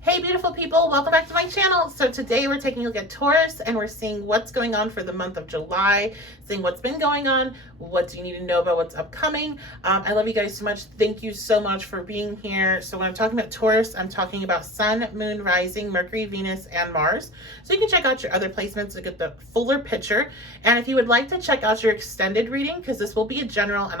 Hey beautiful people, welcome back to my channel. So today we're taking a look at Taurus and we're seeing what's going on for the month of July, seeing what's been going on, what do you need to know about what's upcoming. I love you guys so much. Thank you so much for being here. So when I'm talking about Taurus, I'm talking about Sun, Moon, Rising, Mercury, Venus, and Mars. So you can check out your other placements to get the fuller picture. And if you would like to check out your extended reading, because this will be a general and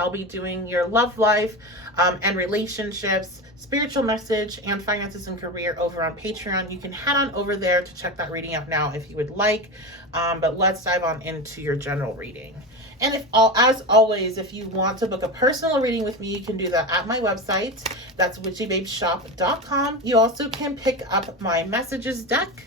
I'll be doing your love life and relationships, spiritual message, and finances and career over on Patreon. You can head on over there to check that reading out now if you would like. But let's dive on into your general reading. And as always, if you want to book a personal reading with me, you can do that at my website. That's witchybabeshop.com. You also can pick up my messages deck.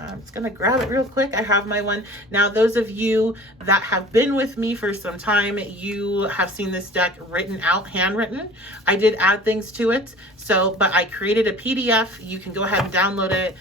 I'm just going to grab it real quick. I have my one. Now, those of you that have been with me for some time, you have seen this deck written out, handwritten. I did add things to it. But I created a PDF. You can go ahead and download it,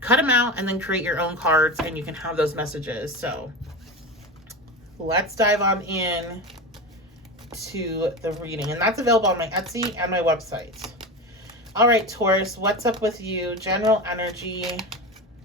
cut them out, and then create your own cards, and you can have those messages. So let's dive on in to the reading. And that's available on my Etsy and my website. All right, Taurus, what's up with you? General energy.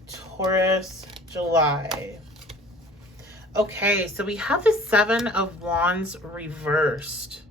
Taurus, July. Okay, so we have the Seven of Wands reversed.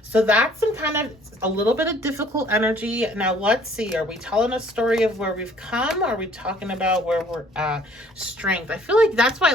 So that's some kind of a little bit of difficult energy. Now let's see, are we telling a story of where we've come, or are we talking about where we're at? Strength. I feel like that's why,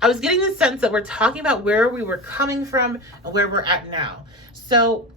I was getting the sense that we're talking about where we were coming from and where we're at now. So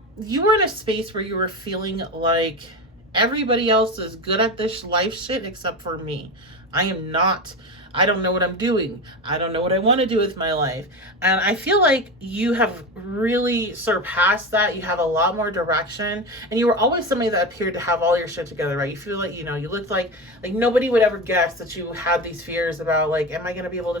you were in a space where you were feeling like everybody else is good at this life shit except for me. I am not. I don't know what I'm doing. I don't know what I want to do with my life. And I feel like you have really surpassed that. You have a lot more direction. And you were always somebody that appeared to have all your shit together, right? You feel like, you looked like nobody would ever guess that you had these fears about, am I going to be able to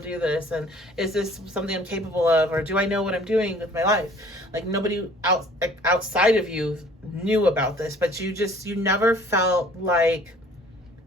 do this? And is this something I'm capable of? Or do I know what I'm doing with my life? Nobody outside of you knew about this, but you never felt like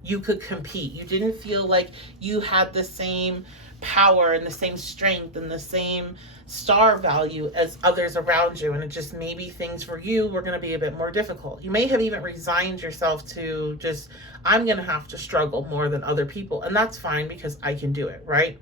you could compete. You didn't feel like you had the same power and the same strength and the same star value as others around you. And it just, maybe things for you were going to be a bit more difficult. You may have even resigned yourself to just, I'm going to have to struggle more than other people. And that's fine because I can do it, right?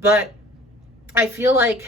But I feel like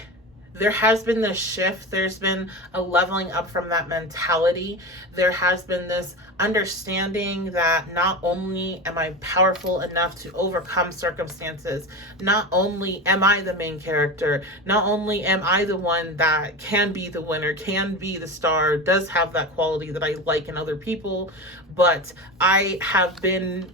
there has been this shift. There's been a leveling up from that mentality. There has been this understanding that not only am I powerful enough to overcome circumstances, not only am I the main character, not only am I the one that can be the winner, can be the star, does have that quality that I like in other people, but I have been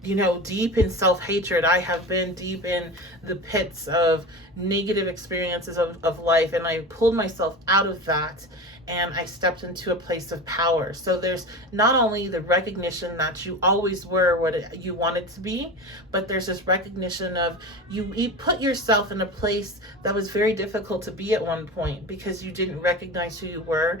deep in self-hatred. I have been deep in the pits of negative experiences of life, and I pulled myself out of that and I stepped into a place of power. So there's not only the recognition that you always were what you wanted to be, but there's this recognition of you put yourself in a place that was very difficult to be at one point because you didn't recognize who you were,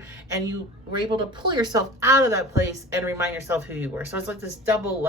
and you were able to pull yourself out of that place and remind yourself who you were. So it's like this double,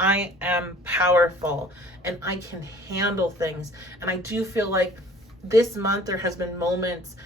I am powerful and I can handle things. And I do feel like this month there has been moments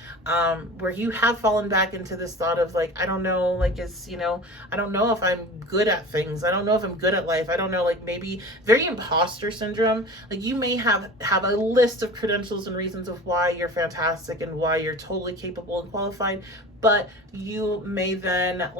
where you have fallen back into this thought of I don't know, I don't know if I'm good at things. I don't know if I'm good at life. I don't know, maybe very imposter syndrome. You may have a list of credentials and reasons of why you're fantastic and why you're totally capable and qualified, but you may then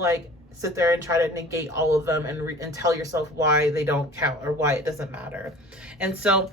sit there and try to negate all of them and tell yourself why they don't count or why it doesn't matter. And so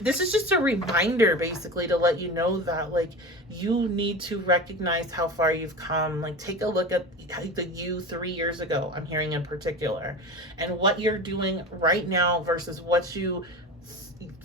this is just a reminder basically to let you know that you need to recognize how far you've come. Take a look at the you 3 years ago, I'm hearing in particular, and what you're doing right now versus what you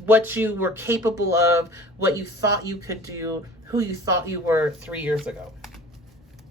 were capable of, what you thought you could do, who you thought you were 3 years ago.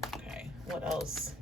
Okay, what else?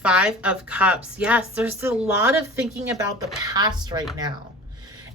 Five of Cups. Yes, there's a lot of thinking about the past right now.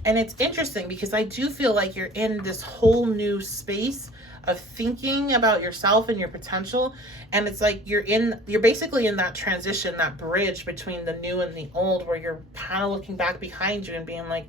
And it's interesting because I do feel like you're in this whole new space of thinking about yourself and your potential. And it's you're basically in that transition, that bridge between the new and the old, where you're kind of looking back behind you and being like,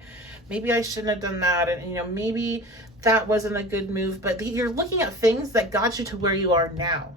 maybe I shouldn't have done that. And, maybe that wasn't a good move, but you're looking at things that got you to where you are now.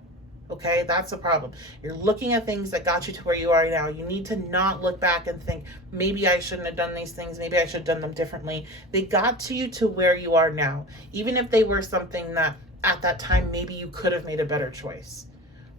Okay, that's the problem. You're looking at things that got you to where you are now. You need to not look back and think, maybe I shouldn't have done these things. Maybe I should have done them differently. They got to you to where you are now. Even if they were something that at that time, maybe you could have made a better choice.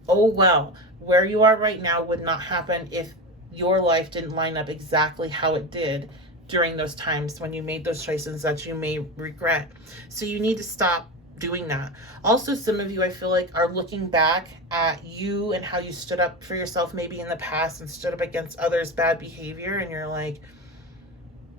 Oh, well, where you are right now would not happen if your life didn't line up exactly how it did during those times when you made those choices that you may regret. So you need to stop doing that. Also, some of you, I feel like, are looking back at you and how you stood up for yourself maybe in the past and stood up against others' bad behavior, and you're like,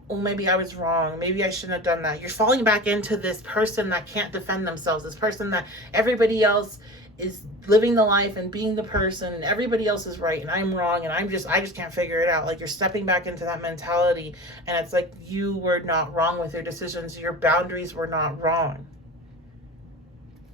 oh, maybe I was wrong. Maybe I shouldn't have done that. You're falling back into this person that can't defend themselves, this person that everybody else is living the life and being the person, and everybody else is right and I'm wrong, and I just can't figure it out. Like, you're stepping back into that mentality, and it's like you were not wrong with your decisions. Your boundaries were not wrong.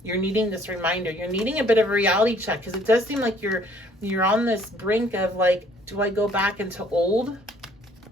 You're needing this reminder. You're needing a bit of a reality check, because it does seem like you're on this brink of like, do I go back into old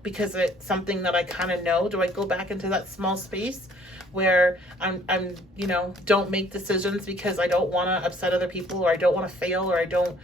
because it's something that I kind of know? Do I go back into that small space where I'm don't make decisions because I don't want to upset other people, or I don't want to fail, or I don't,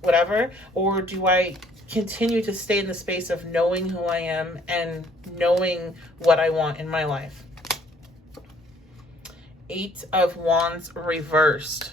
whatever? Or do I continue to stay in the space of knowing who I am and knowing what I want in my life? 8 of Wands reversed.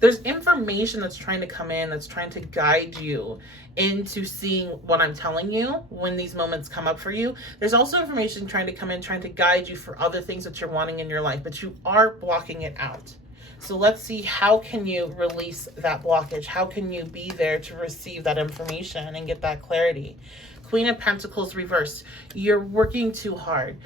There's information that's trying to come in, that's trying to guide you into seeing what I'm telling you when these moments come up for you. There's also information trying to come in, trying to guide you for other things that you're wanting in your life, but you are blocking it out. So let's see, how can you release that blockage? How can you be there to receive that information and get that clarity? Queen of Pentacles reversed. You're working too hard.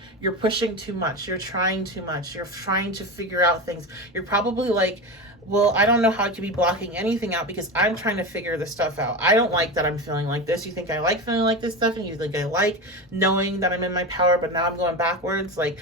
You're pushing too much. You're trying too much. You're trying to figure out things. You're probably like, well, I don't know how I could be blocking anything out because I'm trying to figure this stuff out. I don't like that I'm feeling like this. You think I like feeling like this stuff, and you think I like knowing that I'm in my power, but now I'm going backwards. Like,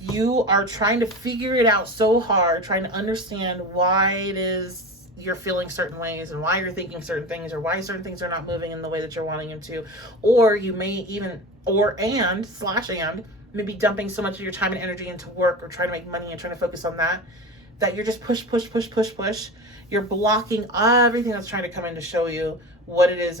you are trying to figure it out so hard, trying to understand why it is you're feeling certain ways, and why you're thinking certain things, or why certain things are not moving in the way that you're wanting them to. Or you may even, and maybe dumping so much of your time and energy into work, or trying to make money and trying to focus on that you're just push. You're blocking everything that's trying to come in to show you what it is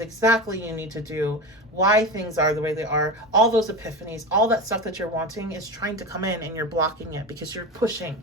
exactly you need to do, why things are the way they are. All those epiphanies, all that stuff that you're wanting is trying to come in, and you're blocking it because you're pushing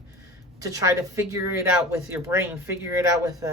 to try to figure it out with your brain, figure it out with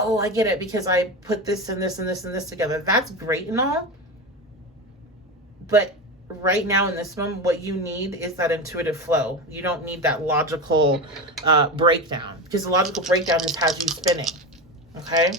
oh, I get it because I put this and this and this and this together. That's great and all, but right now in this moment, what you need is that intuitive flow. You don't need that logical breakdown, because the logical breakdown just has you spinning. Okay,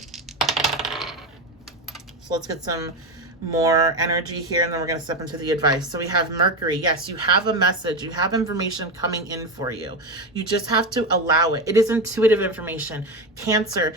so let's get some more energy here, and then we're going to step into the advice. So we have Mercury. Yes, you have a message. You have information coming in for you. You just have to allow it. It is intuitive information. Cancer.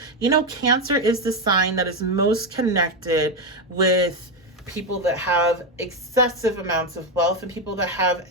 Cancer is the sign that is most connected with people that have excessive amounts of wealth, and people that have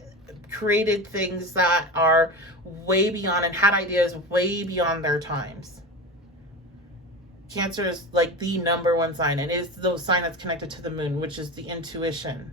created things that are way beyond and had ideas way beyond their times. Cancer is like the number one sign, and it is the sign that's connected to the moon, which is the intuition.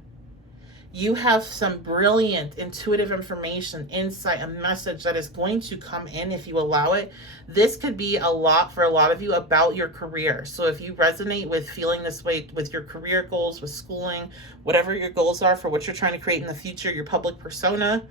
You have some brilliant intuitive information, insight, a message that is going to come in if you allow it. This could be a lot for a lot of you about your career. So if you resonate with feeling this way with your career goals, with schooling, whatever your goals are for what you're trying to create in the future, your public persona,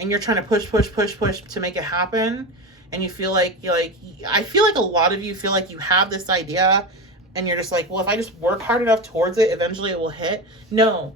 and you're trying to push to make it happen, and you feel like I feel like a lot of you feel like you have this idea, and you're just like, well, if I just work hard enough towards it, eventually it will hit. No.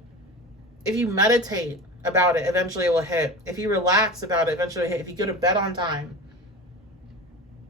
If you meditate about it, eventually it will hit. If you relax about it, eventually it will hit. If you go to bed on time,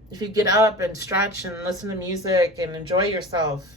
if you get up and stretch and listen to music and enjoy yourself,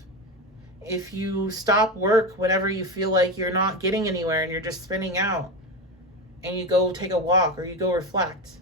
if you stop work whenever you feel like you're not getting anywhere and you're just spinning out, and you go take a walk or you go reflect,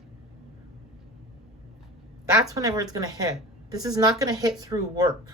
that's whenever it's going to hit. This is not going to hit through work.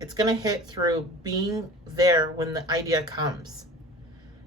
It's going to hit through being there when the idea comes.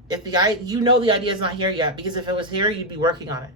If the idea is not here yet, because if it was here, you'd be working on it.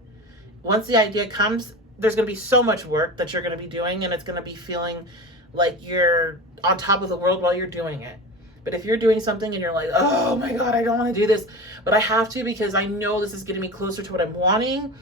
Once the idea comes, there's going to be so much work that you're going to be doing, and it's going to be feeling like you're on top of the world while you're doing it. But if you're doing something and you're like, oh my God, I don't want to do this, but I have to because I know this is getting me closer to what I'm wanting,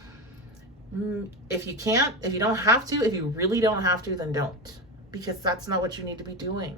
If you can't, if you don't have to, if you really don't have to, then don't. Because that's not what you need to be doing.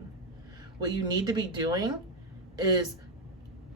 What you need to be doing is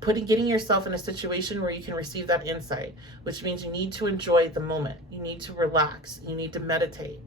getting yourself in a situation where you can receive that insight, which means you need to enjoy the moment. You need to relax. You need to meditate.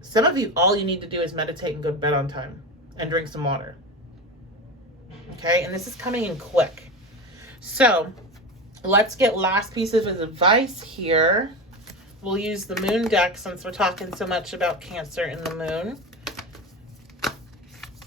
Some of you, all you need to do is meditate and go to bed on time and drink some water. Okay? And this is coming in quick. So let's get last pieces of advice here. We'll use the moon deck since we're talking so much about Cancer and the moon.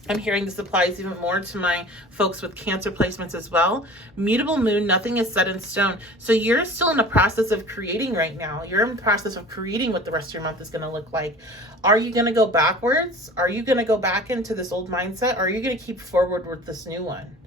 I'm hearing this applies even more to my folks with Cancer placements as well. Mutable moon, nothing is set in stone. So you're still in the process of creating right now. You're in the process of creating what the rest of your month is going to look like. Are you going to go backwards? Are you going to go back into this old mindset? Or are you going to keep forward with this new one?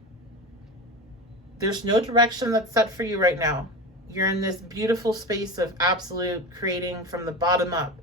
There's no direction that's set for you right now. You're in this beautiful space of absolute creating from the bottom up.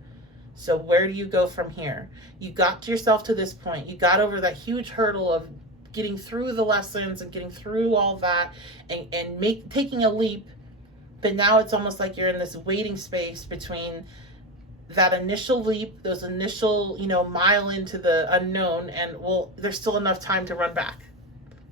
So where do you go from here? You got yourself to this point. You got over that huge hurdle of getting through the lessons and getting through all that and taking a leap. But now it's almost like you're in this waiting space between that initial leap, those initial, mile into the unknown, and well, there's still enough time to run back.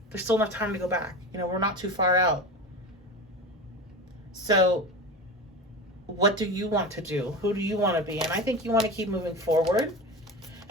There's still enough time to go back. We're not too far out. So what do you want to do? Who do you want to be? And I think you want to keep moving forward.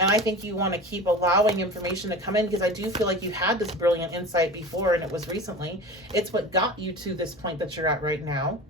And I think you want to keep allowing information to come in, because I do feel like you had this brilliant insight before, and it was recently. It's what got you to this point that you're at right now,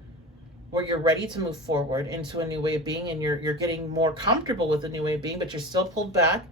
where you're ready to move forward into a new way of being, and you're getting more comfortable with the new way of being, but you're still pulled back.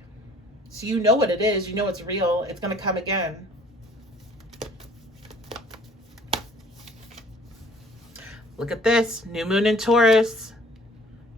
So you know what it is. You know it's real. It's going to come again. Look at this. New moon in Taurus.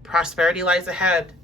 Prosperity lies ahead.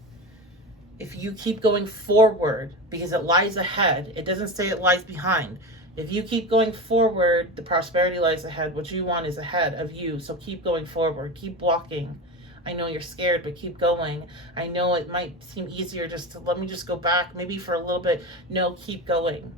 If you keep going forward, because it lies ahead, it doesn't say it lies behind. If you keep going forward, the prosperity lies ahead. What you want is ahead of you. So keep going forward. Keep walking. I know you're scared, but keep going. I know it might seem easier just to let me just go back, maybe for a little bit. No, keep going.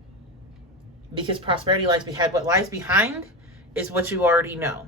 Because prosperity lies ahead. What lies behind is what you already know.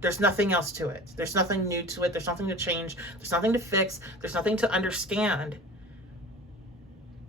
There's nothing else to it. There's nothing new to it. There's nothing to change. There's nothing to fix. There's nothing to understand.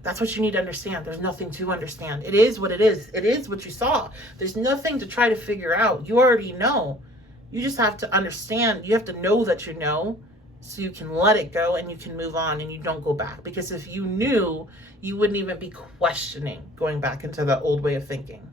That's what you need to understand. There's nothing to understand. It is what it is. It is what you saw. There's nothing to try to figure out. You already know. You just have to understand. You have to know that you know, so you can let it go and you can move on and you don't go back. Because if you knew, you wouldn't even be questioning going back into the old way of thinking.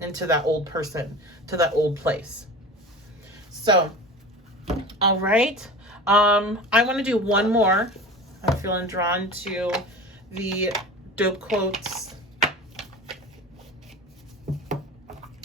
Into that old person, to that old place. So, all right. I want to do one more. I'm feeling drawn to the dope quotes.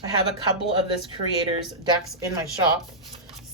I have a couple of this creator's decks in my shop,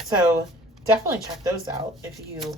so definitely check those out if you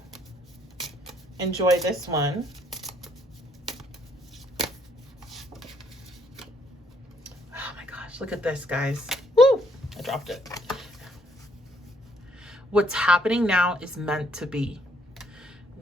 enjoy this one. Look at this, guys. Woo! I dropped it. What's happening now is meant to be.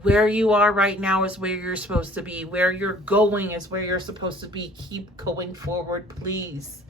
Where you are right now is where you're supposed to be. Where you're going is where you're supposed to be. Keep going forward, please.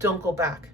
Don't go back.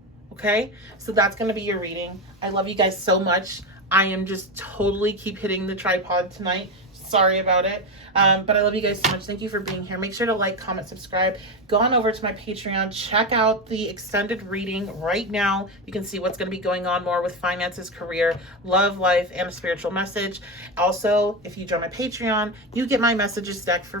Okay? So that's going to be your reading. I love you guys so much. I am just totally keep hitting the tripod tonight. Sorry about it. But I love you guys so much. Thank you for being here. Make sure to like, comment, subscribe. Go on over to my Patreon. Check out the extended reading right now. You can see what's going to be going on more with finances, career, love, life, and a spiritual message. Also, if you join my Patreon, you get my messages deck for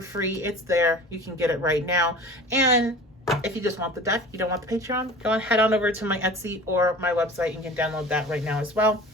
free. It's there. You can get it right now. And if you just want the deck, you don't want the Patreon, go on, head on over to my Etsy or my website and you can download that right now as well.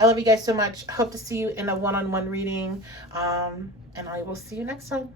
I love you guys so much. Hope to see you in a one-on-one reading. And I will see you next time.